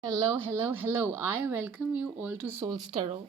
Hello, hello, hello. I welcome you all to Soul's Tarot.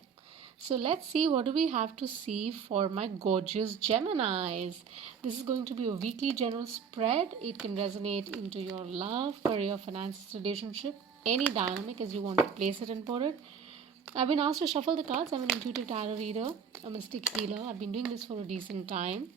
So let's see what do we have to see for my gorgeous Geminis. This is going to be a weekly general spread. It can resonate into your love, career, finances, relationship, any dynamic as you want to place it and put it. I've been asked to shuffle the cards. I'm an intuitive tarot reader, a mystic healer. I've been doing this for a decent time.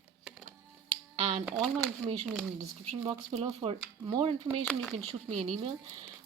And all my information is in the description box below. For more information, you can shoot me an email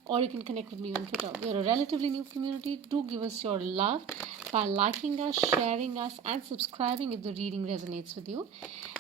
or you can connect with me on Twitter. We are a relatively new community. Do give us your love by liking us, sharing us, and subscribing if the reading resonates with you.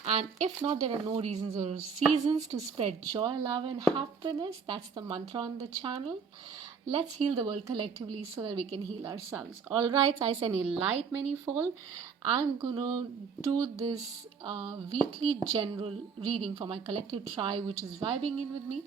And if not, there are no reasons or seasons to spread joy, love, and happiness. That's the mantra on the channel. Let's heal the world collectively so that we can heal ourselves. All right, I send you light, many fall. I'm gonna do this weekly general reading for my collective tribe, which is vibing in with me,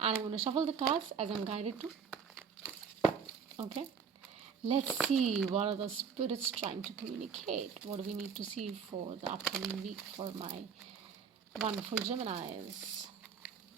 and I'm gonna shuffle the cards as I'm guided to. Okay, let's see what are the spirits trying to communicate. What do we need to see for the upcoming week for my wonderful Geminis?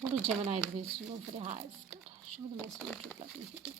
What do Geminis need to know for their highest? God, show me the message of truth, love, and healing.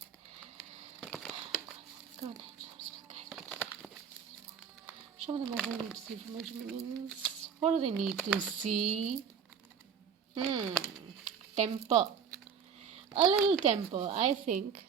God, show me the message I need to see from my Geminians. What do they need to see? Temper. A little temper, I think,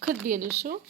could be an issue.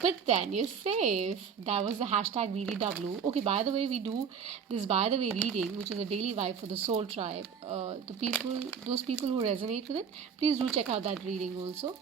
But then you're safe. That was the hashtag BDW. Okay, by the way, we do this by the way reading, which is a daily vibe for the soul tribe. Those people who resonate with it, please do check out that reading also.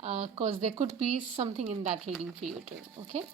Because there could be something in that reading for you too. Okay?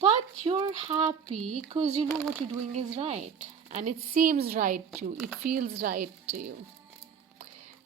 But you're happy because you know what you're doing is right. And it seems right to you. It feels right to you.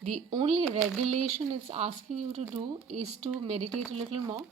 The only regulation it's asking you to do is to meditate a little more,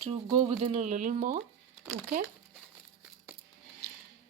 to go within a little more. Okay?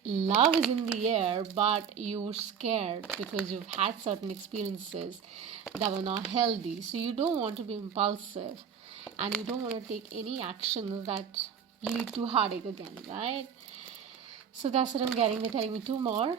Love is in the air, but you're scared because you've had certain experiences that were not healthy. So you don't want to be impulsive and you don't want to take any actions that lead to heartache again, right? So that's what I'm getting. They're telling me two more.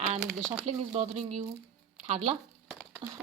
And if the shuffling is bothering you, hard luck.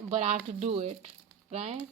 But I have to do it, right?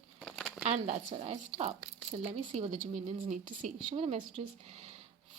And that's where I stop. So let me see what the Geminians need to see. Show me the messages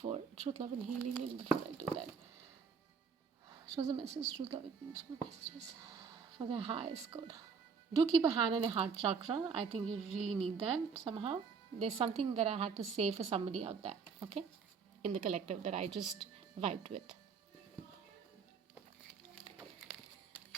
for truth, love, and healing. And before I do that, show the message, truth, love, and show the messages for the highest good. Do keep a hand on your heart chakra. I think you really need that somehow. There's something that I had to say for somebody out there, okay? In the collective that I just vibed with.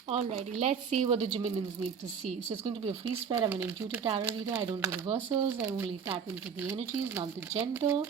Alrighty, let's see what the Geminians need to see. So it's going to be a free spread. I'm an intuitive tarot reader. I don't do reversals. I only tap into the energies, not the gender.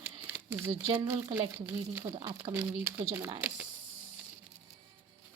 This is a general collective reading for the upcoming week for Geminis.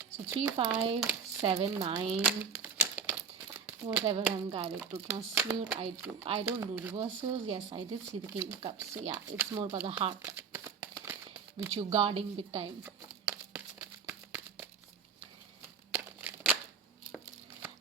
So 3, 5, 7, 9, whatever I'm guided to transmute, I do. I don't do reversals. Yes, I did see the King of Cups. So yeah, it's more about the heart, which you're guarding big time.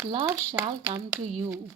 Love shall come to you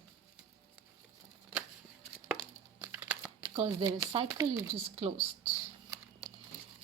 because there is a cycle you just closed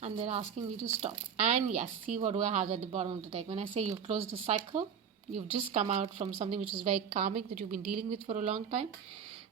and they're asking me to stop. And yes, see what do I have at the bottom of the deck. When I say you've closed the cycle, you've just come out from something which is very karmic that you've been dealing with for a long time,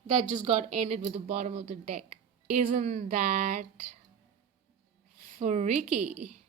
that just got ended with the bottom of the deck. Isn't that freaky?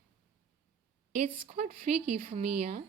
It's quite freaky for me, huh?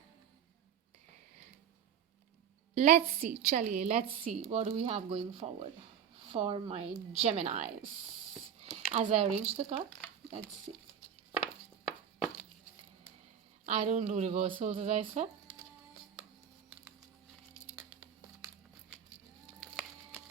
Let's see, chaliye, let's see what do we have going forward for my Geminis. As I arrange the card, let's see. I don't do reversals, as I said.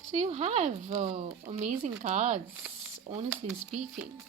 So you have amazing cards, honestly speaking.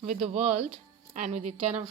With the World and with the Ten of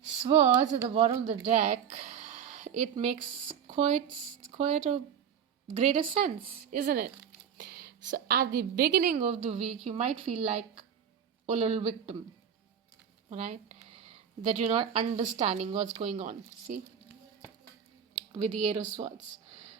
Swords at the bottom of the deck, it makes quite a greater sense, isn't it? So at the beginning of the week, you might feel like a little victim, right? That you're not understanding what's going on. See? With the Eight of Swords.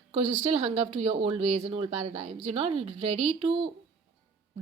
Because you're still hung up to your old ways and old paradigms. You're not ready to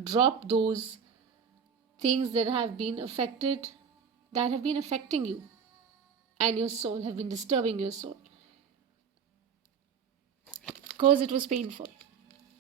drop those things that have been affecting you. and your soul have been disturbing your soul because it was painful.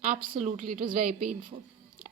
Absolutely, it was very painful.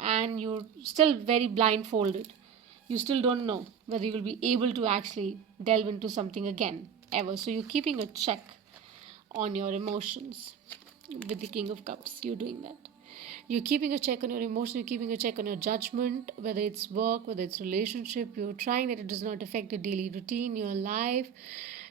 And you're still very blindfolded. You still don't know whether you will be able to actually delve into something again, ever. So you're keeping a check on your emotions with the King of Cups. You're doing that. You're keeping a check on your emotion, you're keeping a check on your judgment, whether it's work, whether it's relationship. You're trying that it does not affect your daily routine, your life,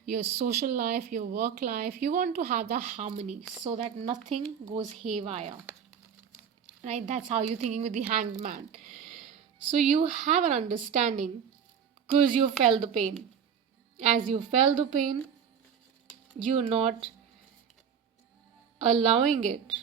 your social life, your work life. You want to have the harmony so that nothing goes haywire. Right? That's how you're thinking with the hanged man. So you have an understanding because you felt the pain. As you felt the pain, you're not allowing it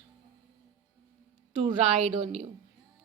to ride on you.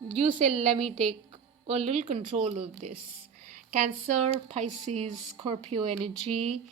You say, let me take a little control of this. Cancer, Pisces, Scorpio energy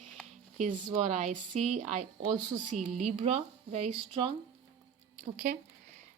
is what I see. I also see Libra very strong. Okay,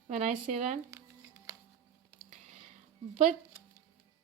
when I say that. But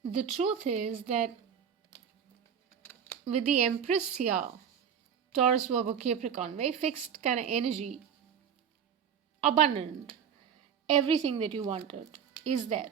the truth is that with the Empress here, Taurus, Virgo, Capricorn, very fixed kind of energy, abundant. Everything that you wanted is there,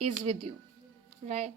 is with you, right?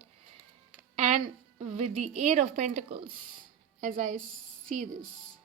And with the Eight of Pentacles, as I see this,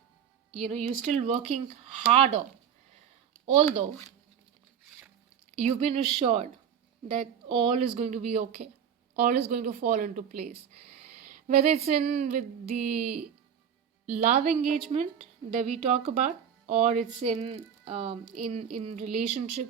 you're still working harder, although you've been assured that all is going to be okay, all is going to fall into place. Whether it's in with the love engagement that we talk about, or it's in relationship,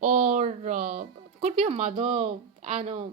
or could be a mother and a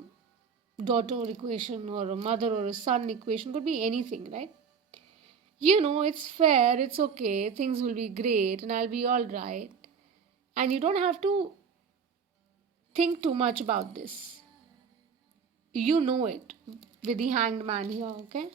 daughter equation, or a mother or a son equation, could be anything, right? It's fair, it's okay, things will be great, and I'll be all right. And you don't have to think too much about this. You know it with the hanged man here, okay?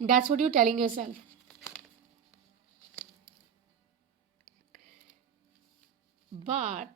That's what you're telling yourself. But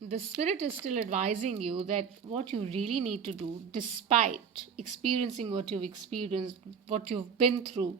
the spirit is still advising you that what you really need to do, despite experiencing what you've experienced, what you've been through,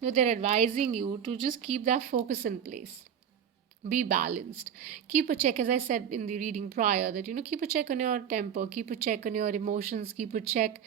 they're advising you to just keep that focus in place. Be balanced. Keep a check, as I said in the reading prior, that keep a check on your temper, keep a check on your emotions, keep a check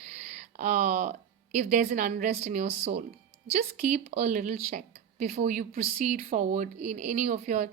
if there's an unrest in your soul. Just keep a little check before you proceed forward in any of your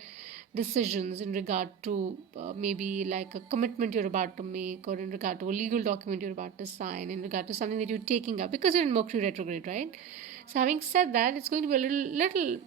decisions in regard to maybe like a commitment you're about to make, or in regard to a legal document you're about to sign, in regard to something that you're taking up, because you're in Mercury retrograde, right? So having said that, it's going to be a little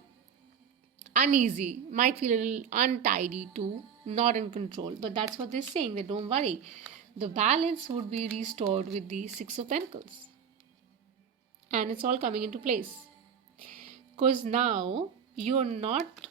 uneasy, might feel a little untidy too, not in control. But that's what they're saying, that don't worry. The balance would be restored with the Six of Pentacles. And it's all coming into place. Because now you're not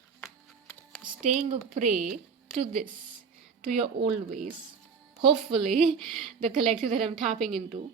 staying a prey to this, to your old ways. Hopefully, the collective that I'm tapping into,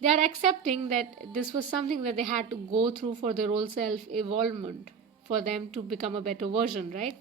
they are accepting that this was something that they had to go through for their own self evolvement, for them to become a better version, right?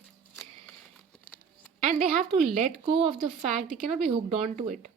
And they have to let go of the fact they cannot be hooked on to it.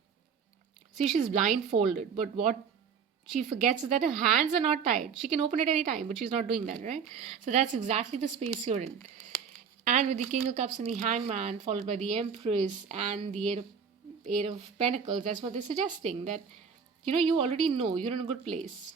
See, she's blindfolded, but what she forgets is that her hands are not tied. She can open it any time, but she's not doing that, right? So that's exactly the space you're in. And with the King of Cups and the Hangman, followed by the Empress and the Eight of Pentacles, that's what they're suggesting. That, you already know you're in a good place.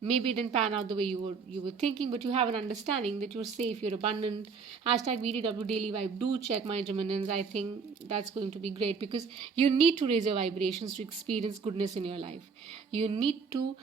Maybe it didn't pan out the way you were thinking, but you have an understanding that you're safe, you're abundant. Hashtag BDW Daily Vibe. Do check my Geminians. I think that's going to be great, because you need to raise your vibrations to experience goodness in your life. You need to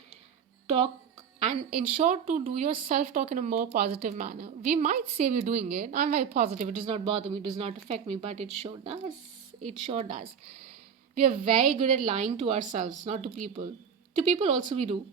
talk and ensure to do your self-talk in a more positive manner. We might say we're doing it. I'm very positive. It does not bother me. It does not affect me. But it sure does. It sure does. We are very good at lying to ourselves, not to people. To people also we do.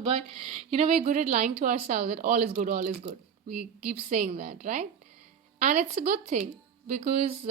But we're good at lying to ourselves that all is good, all is good. We keep saying that, right? And it's a good thing, because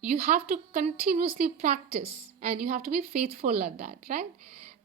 you have to continuously practice and you have to be faithful at that, right?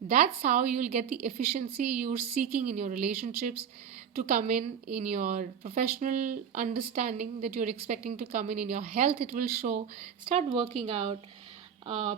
That's how you'll get the efficiency you're seeking in your relationships to come in your professional understanding that you're expecting to come in your health. It will show. Start working out.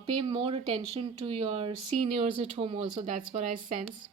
Pay more attention to your seniors at home also. That's what I sense.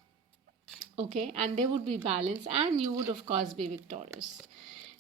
Okay, and there would be balance, and you would of course be victorious.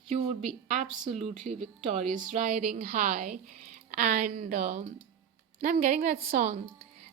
You would be absolutely victorious, riding high. And I'm getting that song.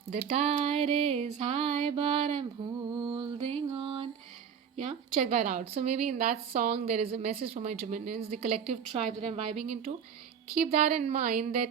The tide is high, but I'm holding on. Yeah, check that out. So maybe in that song there is a message for my Geminians, the collective tribe that I'm vibing into. Keep that in mind, that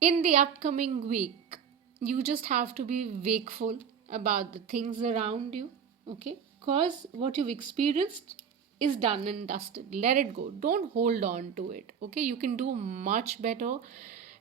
in the upcoming week, you just have to be wakeful about the things around you, okay? Because what you've experienced is done and dusted. Let it go. Don't hold on to it, okay? You can do much better.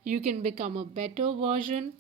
You can become a better version.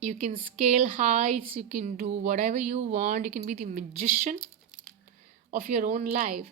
You can scale heights. You can do whatever you want. You can be the magician of your own life.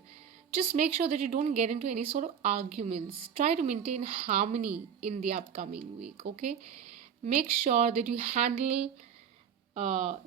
Just make sure that you don't get into any sort of arguments. Try to maintain harmony in the upcoming week, okay? Make sure that you handle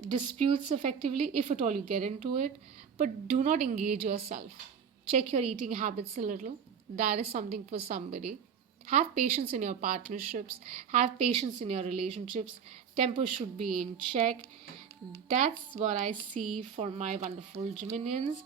disputes effectively if at all you get into it, but do not engage yourself. Check your eating habits a little. That is something for somebody. Have patience in your partnerships, have patience in your relationships. Temper should be in check. That's what I see for my wonderful Geminians.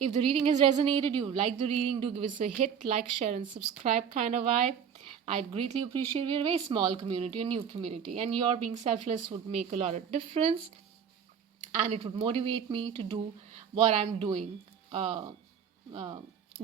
If the reading has resonated, you like the reading, do give us a hit, like, share, and subscribe kind of vibe. I'd greatly appreciate. We're a very small community, a new community, and your being selfless would make a lot of difference, and it would motivate me to do what I'm doing uh,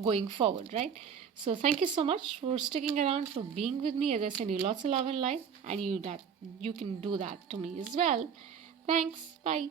going forward, right? So thank you so much for sticking around, for being with me, as I send you lots of love and light, and you can do that to me as well. Thanks. Bye.